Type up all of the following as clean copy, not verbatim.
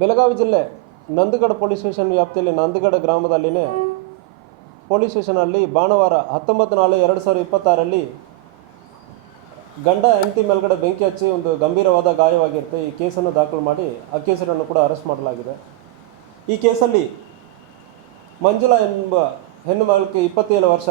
ಬೆಳಗಾವಿ ಜಿಲ್ಲೆ Nandagad police station ವ್ಯಾಪ್ತಿಯಲ್ಲಿ Nandagad ಗ್ರಾಮದಲ್ಲಿನೇ police ಸ್ಟೇಷನಲ್ಲಿ ಭಾನುವಾರ 19/4/2026ರಲ್ಲಿ ಗಂಡ ಹೆಂಡತಿ ಮೇಲ್ಗಡೆ ಬೆಂಕಿ ಹಚ್ಚಿ ಒಂದು ಗಂಭೀರವಾದ ಗಾಯವಾಗಿರುತ್ತೆ. ಈ ಕೇಸನ್ನು ದಾಖಲು ಮಾಡಿ ಅಕ್ಯೂಸರನ್ನು ಕೂಡ ಅರೆಸ್ಟ್ ಮಾಡಲಾಗಿದೆ. ಈ ಕೇಸಲ್ಲಿ ಮಂಜುಳಾ ಎಂಬ ಹೆಣ್ಣು ಮಗಳಿಗೆ 27 ವರ್ಷ,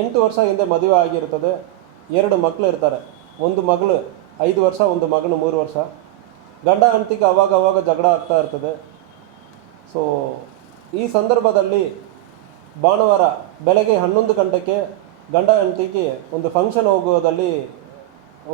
8 ವರ್ಷ ಹಿಂದೆ ಮದುವೆ ಆಗಿರುತ್ತದೆ. 2 ಮಕ್ಕಳು ಇರ್ತಾರೆ. ಒಂದು ಮಗಳು 5 ವರ್ಷ, ಒಂದು ಮಗನು 3 ವರ್ಷ. ಗಂಡ ಹೆಂಡತಿಗೆ ಅವಾಗ ಜಗಳ ಆಗ್ತಾ ಇರ್ತದೆ. ಸೊ ಈ ಸಂದರ್ಭದಲ್ಲಿ ಭಾನುವಾರ ಬೆಳಗ್ಗೆ 11 ಗಂಟೆಗೆ ಗಂಡ ಹೆಂಡತಿಗೆ ಒಂದು ಫಂಕ್ಷನ್ ಹೋಗುವುದಲ್ಲಿ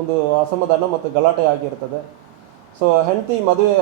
ಒಂದು ಅಸಮಾಧಾನ ಮತ್ತು ಗಲಾಟೆ ಆಗಿರ್ತದೆ. ಸೊ ಹೆಂಡತಿ ಮದುವೆ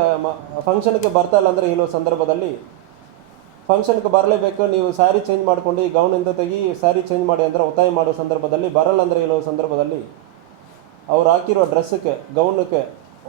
ಫಂಕ್ಷನ್ಗೆ ಬರ್ತಾ ಇಲ್ಲ ಅಂದರೆ ಹೇಳುವ ಸಂದರ್ಭದಲ್ಲಿ ಫಂಕ್ಷನ್ಗೆ ಬರಲೇಬೇಕು, ನೀವು ಸ್ಯಾರಿ ಚೇಂಜ್ ಮಾಡ್ಕೊಂಡು ಈ ಗೌನಿಂದ ತೆಗಿ, ಸ್ಯಾರಿ ಚೇಂಜ್ ಮಾಡಿ ಅಂದರೆ ಒತ್ತಾಯ ಮಾಡೋ ಸಂದರ್ಭದಲ್ಲಿ ಬರಲ್ಲ ಅಂದರೆ ಹೇಳುವ ಸಂದರ್ಭದಲ್ಲಿ ಅವ್ರು ಹಾಕಿರೋ ಡ್ರೆಸ್ಸಕ್ಕೆ ಗೌನಕ್ಕೆ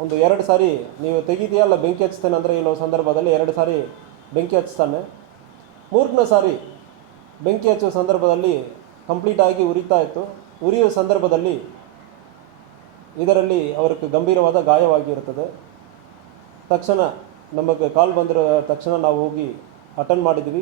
ಒಂದು 2 ಸಾರಿ ನೀವು ತೆಗಿದೆಯಲ್ಲ ಬೆಂಕಿ ಹಚ್ತೇನೆ ಅಂದರೆ ಹೇಳೋ ಸಂದರ್ಭದಲ್ಲಿ 2 ಸಾರಿ ಬೆಂಕಿ ಹಚ್ತಾನೆ. 3ನೇ ಸಾರಿ ಬೆಂಕಿ ಹಚ್ಚುವ ಸಂದರ್ಭದಲ್ಲಿ ಕಂಪ್ಲೀಟಾಗಿ ಉರಿತಾ ಇತ್ತು. ಉರಿಯುವ ಸಂದರ್ಭದಲ್ಲಿ ಇದರಲ್ಲಿ ಅವ್ರಿಗೆ ಗಂಭೀರವಾದ ಗಾಯವಾಗಿರುತ್ತದೆ. ತಕ್ಷಣ ನಮಗೆ ಕಾಲ್ ಬಂದಿರೋ ತಕ್ಷಣ ನಾವು ಹೋಗಿ ಅಟೆಂಡ್ ಮಾಡಿದ್ವಿ.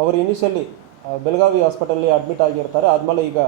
ಅವರು ಇನಿಷಿಯಲಿ ಬೆಳಗಾವಿ ಹಾಸ್ಪಿಟಲ್ಲಿ ಅಡ್ಮಿಟ್ ಆಗಿರ್ತಾರೆ. ಆದಮೇಲೆ ಈಗ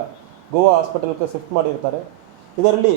ಗೋವಾ ಹಾಸ್ಪಿಟಲ್ಗೆ ಶಿಫ್ಟ್ ಮಾಡಿರ್ತಾರೆ. ಇದರಲ್ಲಿ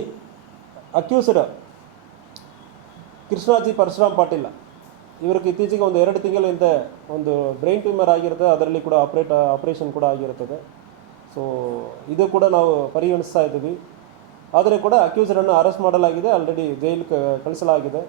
ಅಕ್ಯೂಸರ್ ಕೃಷ್ಣಾಜಿ ಪರಶುರಾಮ್ ಪಾಟೀಲ್ ಇವ್ರಿಗೆ ಇತ್ತೀಚೆಗೆ ಒಂದು 2 ತಿಂಗಳ ಹಿಂದೆ ಒಂದು ಬ್ರೈನ್ ಟ್ಯೂಮರ್ ಆಗಿರುತ್ತೆ. ಅದರಲ್ಲಿ ಕೂಡ ಆಪರೇಷನ್ ಕೂಡ ಆಗಿರುತ್ತದೆ. ಸೊ ಇದು ಕೂಡ ನಾವು ಪರಿಗಣಿಸ್ತಾ ಇದ್ದೀವಿ. ಆದರೆ ಕೂಡ ಅಕ್ಯೂಸರನ್ನು ಅರೆಸ್ಟ್ ಮಾಡಲಾಗಿದೆ, ಆಲ್ರೆಡಿ ಜೈಲಿಗೆ ಕಳಿಸಲಾಗಿದೆ.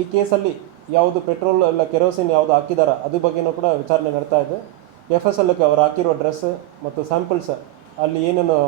ಈ ಕೇಸಲ್ಲಿ ಯಾವುದು ಪೆಟ್ರೋಲ್ ಇಲ್ಲ ಕೆರೋಸಿನ್ ಯಾವುದು ಹಾಕಿದಾರ ಅದ್ರ ಬಗ್ಗೆಯೂ ಕೂಡ ವಿಚಾರಣೆ ನಡೀತಾ ಇದೆ. FSLಕ್ಕೆ ಅವರು ಹಾಕಿರೋ ಡ್ರೆಸ್ ಮತ್ತು ಸ್ಯಾಂಪಲ್ಸ್ ಅಲ್ಲಿ ಏನೇನು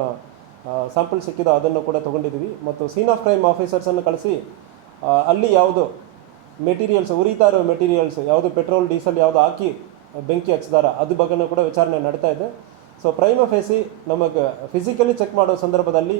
ಸ್ಯಾಂಪಲ್ ಸಿಕ್ಕಿದೋ ಅದನ್ನು ಕೂಡ ತೊಗೊಂಡಿದ್ದೀವಿ. ಮತ್ತು ಸೀನ್ ಆಫ್ ಕ್ರೈಮ್ ಆಫೀಸರ್ಸನ್ನು ಕಳಿಸಿ ಅಲ್ಲಿ ಯಾವುದು ಮೆಟೀರಿಯಲ್ಸ್ ಉರಿತಾ ಇರೋ ಮೆಟೀರಿಯಲ್ಸ್ ಯಾವುದು ಪೆಟ್ರೋಲ್ ಡೀಸೆಲ್ ಯಾವುದು ಹಾಕಿ ಬೆಂಕಿ ಹಚ್ಚಿದಾರ ಅದ್ರ ಬಗ್ಗೆಯೂ ಕೂಡ ವಿಚಾರಣೆ ನಡೀತಾ ಇದೆ. ಸೊ ಪ್ರೈಮ ಫೇಸಿ ನಮಗೆ ಫಿಸಿಕಲಿ ಚೆಕ್ ಮಾಡೋ ಸಂದರ್ಭದಲ್ಲಿ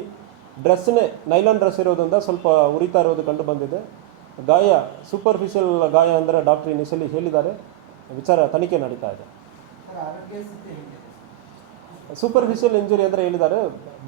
ಡ್ರೆಸ್ನೇ ನೈಲಾನ್ ಡ್ರೆಸ್ ಇರೋದ್ರಿಂದ ಸ್ವಲ್ಪ ಉರಿತಾ ಇರೋದು ಕಂಡು ಬಂದಿದೆ. ಗಾಯ ಸೂಪರ್ಫಿಷಿಯಲ್ ಗಾಯ ಅಂದರೆ ಡಾಕ್ಟ್ರ್ ಇನಿಷಿಯಲಿ ಹೇಳಿದ್ದಾರೆ. ವಿಚಾರ ತನಿಖೆ ನಡೀತಾ ಇದೆ. ಸೂಪರ್ಫಿಷಿಯಲ್ ಇಂಜುರಿ ಅಂದರೆ ಹೇಳಿದ್ದಾರೆ,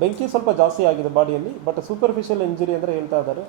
ಬೆಂಕಿ ಸ್ವಲ್ಪ ಜಾಸ್ತಿ ಆಗಿದೆ ಬಾಡಿಯಲ್ಲಿ, ಬಟ್ ಸೂಪರ್ಫಿಷಿಯಲ್ ಇಂಜುರಿ ಅಂದರೆ ಹೇಳ್ತಾ ಇದ್ದಾರೆ.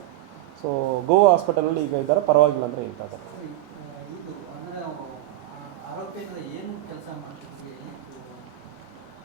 ಸೊ ಗೋವಾ ಹಾಸ್ಪಿಟಲಲ್ಲಿ ಈಗ ಇದ್ದಾರೆ, ಪರವಾಗಿಲ್ಲ ಅಂದರೆ ಹೇಳ್ತಾ ಇದ್ದಾರೆ.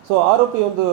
ಸೊ ಆರೋಪಿ ಒಂದು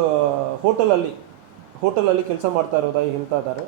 ಹೋಟೆಲಲ್ಲಿ ಕೆಲಸ ಮಾಡ್ತಾ ಇರೋದಾಗಿ ಹೇಳ್ತಾ ಇದ್ದಾರೆ.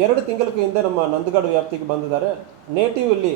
2 ತಿಂಗಳ ಹಿಂದೆ ನಮ್ಮ ನಂದಗಡ ವ್ಯಾಪ್ತಿಗೆ ಬಂದಿದ್ದಾರೆ. ನೇಟಿವ್ ಇಲ್ಲಿ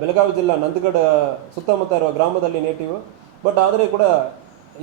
ಬೆಳಗಾವಿ ಜಿಲ್ಲಾ ನಂದಗಡ ಸುತ್ತಮುತ್ತ ಇರುವ ಗ್ರಾಮದಲ್ಲಿ ನೇಟಿವ್. ಬಟ್ ಆದರೆ ಕೂಡ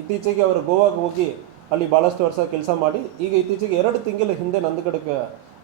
ಇತ್ತೀಚೆಗೆ ಅವರು ಗೋವಾಗೆ ಹೋಗಿ ಅಲ್ಲಿ ಭಾಳಷ್ಟು ವರ್ಷ ಕೆಲಸ ಮಾಡಿ ಈಗ ಇತ್ತೀಚೆಗೆ 2 ತಿಂಗಳ ಹಿಂದೆ ನಂದಗಡಕ್ಕೆ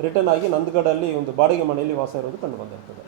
ರಿಟರ್ನ್ ಆಗಿ ನಂದಗಡಲ್ಲಿ ಒಂದು ಬಾಡಿಗೆ ಮನೆಯಲ್ಲಿ ವಾಸ ಇರೋದು ಕಂಡು ಬಂದಿರ್ತದೆ.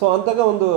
ಸೊ ಅಂತಾಗ ಒಂದು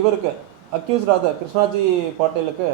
ಇವರಿಗೆ ಅಕ್ಯೂಸ್ಡ್ ಆದ ಕೃಷ್ಣಾಜಿ ಪಾಟೀಲ್ಗೆ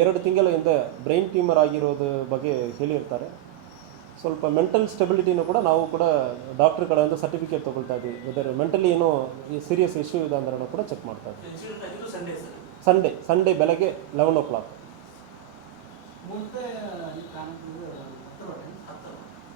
2 ತಿಂಗಳ ಹಿಂದೆ ಬ್ರೈನ್ ಟ್ಯೂಮರ್ ಆಗಿರೋದು ಬಗ್ಗೆ ಹೇಳಿರ್ತಾರೆ. ಸ್ವಲ್ಪ ಮೆಂಟಲ್ ಸ್ಟೆಬಿಲಿಟಿನೂ ಕೂಡ ನಾವು ಕೂಡ ಡಾಕ್ಟ್ರ್ ಕಡೆಯಿಂದ ಸರ್ಟಿಫಿಕೇಟ್ ತೊಗೊಳ್ತಾ ಇದ್ವಿ. ವೆದರ್ ಮೆಂಟಲಿ ಏನೋ ಸೀರಿಯಸ್ ಇಶ್ಯೂ ಇದೆ ಅಂದ್ರೆ ಕೂಡ ಚೆಕ್ ಮಾಡ್ತಾ ಇದ್ವಿ. ಸಂಡೇ ಬೆಳಗ್ಗೆ 11 o'clock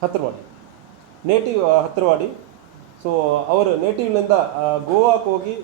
ಹತ್ತಿರವಾಡಿ ನೇಟಿವ್ ಹತ್ತಿರವಾಡಿ. ಸೊ ಅವರು ನೇಟಿವ್ನಿಂದ ಗೋವಾಕ್ಕೆ ಹೋಗಿ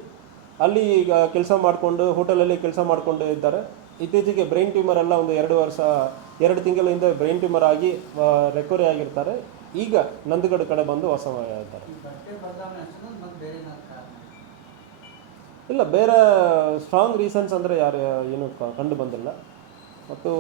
ಅಲ್ಲಿ ಈಗ ಕೆಲಸ ಮಾಡಿಕೊಂಡು ಹೋಟೆಲಲ್ಲಿ ಕೆಲಸ ಮಾಡಿಕೊಂಡು ಇದ್ದಾರೆ. ಇತ್ತೀಚೆಗೆ ಬ್ರೈನ್ ಟ್ಯೂಮರ್ ಎಲ್ಲ ಒಂದು 2 ತಿಂಗಳ ಹಿಂದೆ ಬ್ರೈನ್ ಟ್ಯೂಮರ್ ಆಗಿ ರಿಕವರಿ ಆಗಿರ್ತಾರೆ. ಈಗ ನಂದಗಡ ಕಡೆ ಬಂದು ವಾಸವಾಗಿದ್ದಾರೆ. ಇಲ್ಲ, ಬೇರೆ ಸ್ಟ್ರಾಂಗ್ ರೀಸನ್ಸ್ ಅಂದರೆ ಏನು ಕಂಡು ಬಂದಿಲ್ಲ. ಮತ್ತು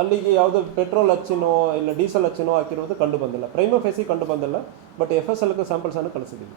ಅಲ್ಲಿಗೆ ಯಾವುದೋ ಪೆಟ್ರೋಲ್ ಹಚ್ಚಿನೋ ಇಲ್ಲ ಡೀಸೆಲ್ ಹಚ್ಚಿನೋ ಹಾಕಿರೋದು ಕಂಡು ಬಂದಿಲ್ಲ. ಪ್ರೈಮ ಫೇಸಿ ಕಂಡು ಬಂದಿಲ್ಲ. ಬಟ್ FSLಕ್ಕೆ ಸ್ಯಾಂಪಲ್ಸನ್ನು ಕಳಿಸಿದ್ದೀವಿ.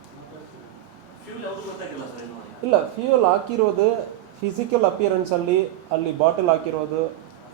ಇಲ್ಲ, ಫ್ಯೂಯಲ್ ಹಾಕಿರೋದು ಫಿಸಿಕಲ್ ಅಪಿಯರೆನ್ಸಲ್ಲಿ ಅಲ್ಲಿ ಬಾಟಲ್ ಹಾಕಿರೋದು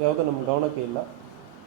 ಯಾವುದೂ ನಮ್ಮ ಗಮನಕ್ಕೆ ಇಲ್ಲ.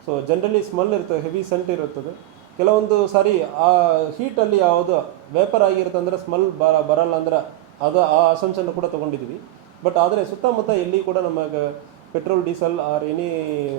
ಸೊ ಜನರಲಿ ಸ್ಮೆಲ್ ಇರ್ತದೆ, ಹೆವಿ ಸೆಂಟ್ ಇರುತ್ತದೆ. ಕೆಲವೊಂದು ಸಾರಿ ಆ ಹೀಟಲ್ಲಿ ಯಾವುದು ವೇಪರ್ ಆಗಿರುತ್ತೆ ಅಂದರೆ ಸ್ಮೆಲ್ ಬರಲ್ಲ ಅಂದ್ರೆ ಅದು ಆ ಅಸಂಪ್ಷನ್ ಕೂಡ ತೊಗೊಂಡಿದ್ದೀವಿ. ಬಟ್ ಆದರೆ ಸುತ್ತಮುತ್ತ ಎಲ್ಲಿ ಕೂಡ ನಮಗೆ petrol diesel R any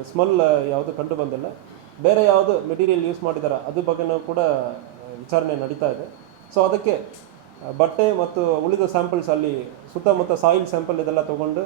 smell ಯಾವುದು ಕಂಡು ಬಂದಿಲ್ಲ. ಬೇರೆ ಯಾವುದು ಮೆಟೀರಿಯಲ್ ಯೂಸ್ ಮಾಡಿದ್ದಾರೆ ಅದ್ರ ಬಗ್ಗೆನೂ ಕೂಡ ವಿಚಾರಣೆ ನಡೀತಾ ಇದೆ. ಸೊ ಅದಕ್ಕೆ ಬಟ್ಟೆ ಮತ್ತು ಉಳಿದ ಸ್ಯಾಂಪಲ್ಸ್ ಅಲ್ಲಿ ಸುತ್ತಮುತ್ತ ಸಾಯಿಲ್ ಸ್ಯಾಂಪಲ್ ಇದೆಲ್ಲ ತೊಗೊಂಡು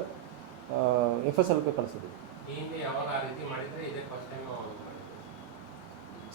FSLಕ್ಕೆ ಕಳಿಸಿದ್ವಿ.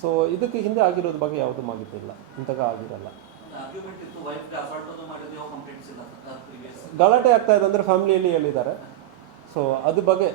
ಸೊ ಇದಕ್ಕೆ ಹಿಂದೆ ಆಗಿರೋದ್ರ ಬಗ್ಗೆ ಯಾವುದೂ ಮಾಹಿತಿ ಇಲ್ಲ, ಇಂಥಗ ಆಗಿರಲ್ಲ. ಗಲಾಟೆ ಆಗ್ತಾ ಇದೆ ಅಂದರೆ ಫ್ಯಾಮಿಲಿಯಲ್ಲಿ ಹೇಳಿದ್ದಾರೆ. ಸೊ ಅದ್ರ ಬಗ್ಗೆ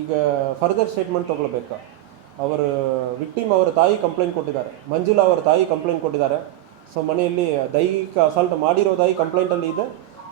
ಈಗ ಫರ್ದರ್ ಸ್ಟೇಟ್ಮೆಂಟ್ ತೊಗೊಳ್ಬೇಕು. ಅವರ ವಿಕ್ಟಿಮ್ ಅವರ ತಾಯಿ ಕಂಪ್ಲೇಂಟ್ ಕೊಟ್ಟಿದ್ದಾರೆ, ಮಂಜುಳಾ ಅವರ ತಾಯಿ ಕಂಪ್ಲೇಂಟ್ ಕೊಟ್ಟಿದ್ದಾರೆ. ಸೊ ಮನೆಯಲ್ಲಿ ದೈಹಿಕ ಅಸಾಲ್ಟ್ ಮಾಡಿರೋದಾಗಿ ಕಂಪ್ಲೇಂಟಲ್ಲಿ ಇದೆ,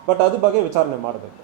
ಬಟ್ ಅದ್ರ ಬಗ್ಗೆ ವಿಚಾರಣೆ ಮಾಡಬೇಕು.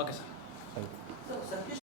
Okay sir. Thank you.